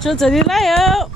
就这里来哦，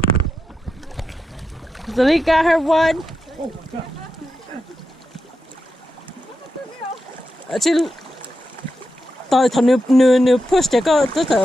这里 got her one。chứ tại thằng nếu push cái tất cả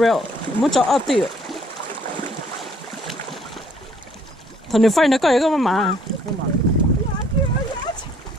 rail muốn cho up đi thằng nếu phải nó có cái mà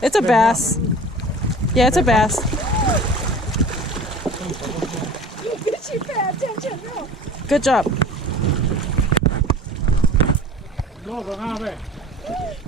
it's a bass yeah it's a bass good job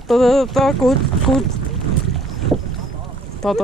to good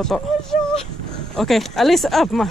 to okay at least up mà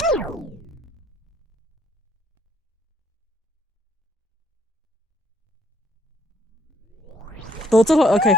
tổ chức rồi okay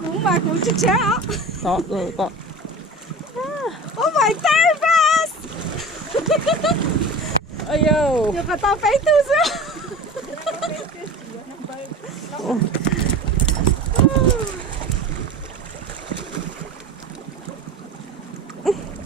cũng mà cũng chết chết á đó rồi đó oh my god bass ayo được là tao phải tu sữa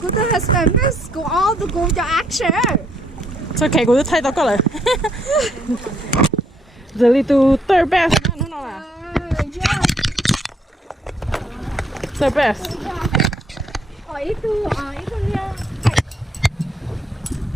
cô ta has famous go all the go cho action sao kẻ của tôi thay tao có lại giờ đi tu third best nó nào à third best itu nha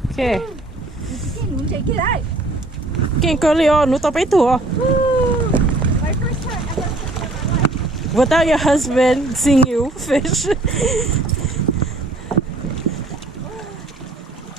okay cái muốn chạy kia đây cái cơ liệu nó tao phải tu my first time ever without your husband seeing you fish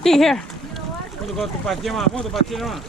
đi here Tôi có tụi bạn mà, tụi bạn mà.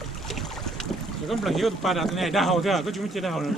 Rồi có hiểu tụi bạn là này đào thôi, có chúng chơi đào rồi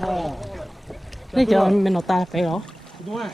không. Bây giờ mình nó ta phải đó. Đúng rồi.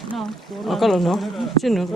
Có lần nữa, chứ nữa.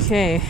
Okay.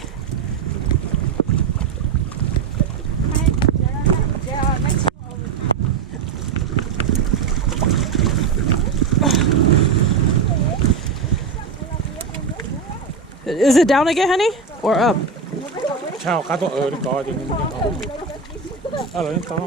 Is it down again, honey? Or up? Chào, cá to ở có thì mình có. Rồi to.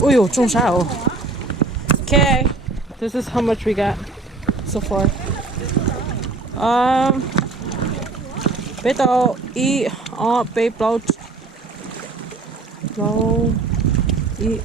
Ui dồi, trông sao? Okay. This is how much we got so far. Bé tao y bé bao y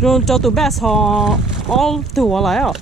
rồi cho tụi bé họ all từ lại à?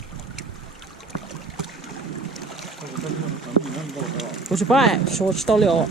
Tôi chỉ phải số chỉ tao liệu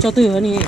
cho từ này.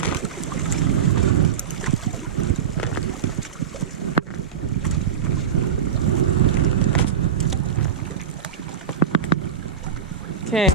Okay.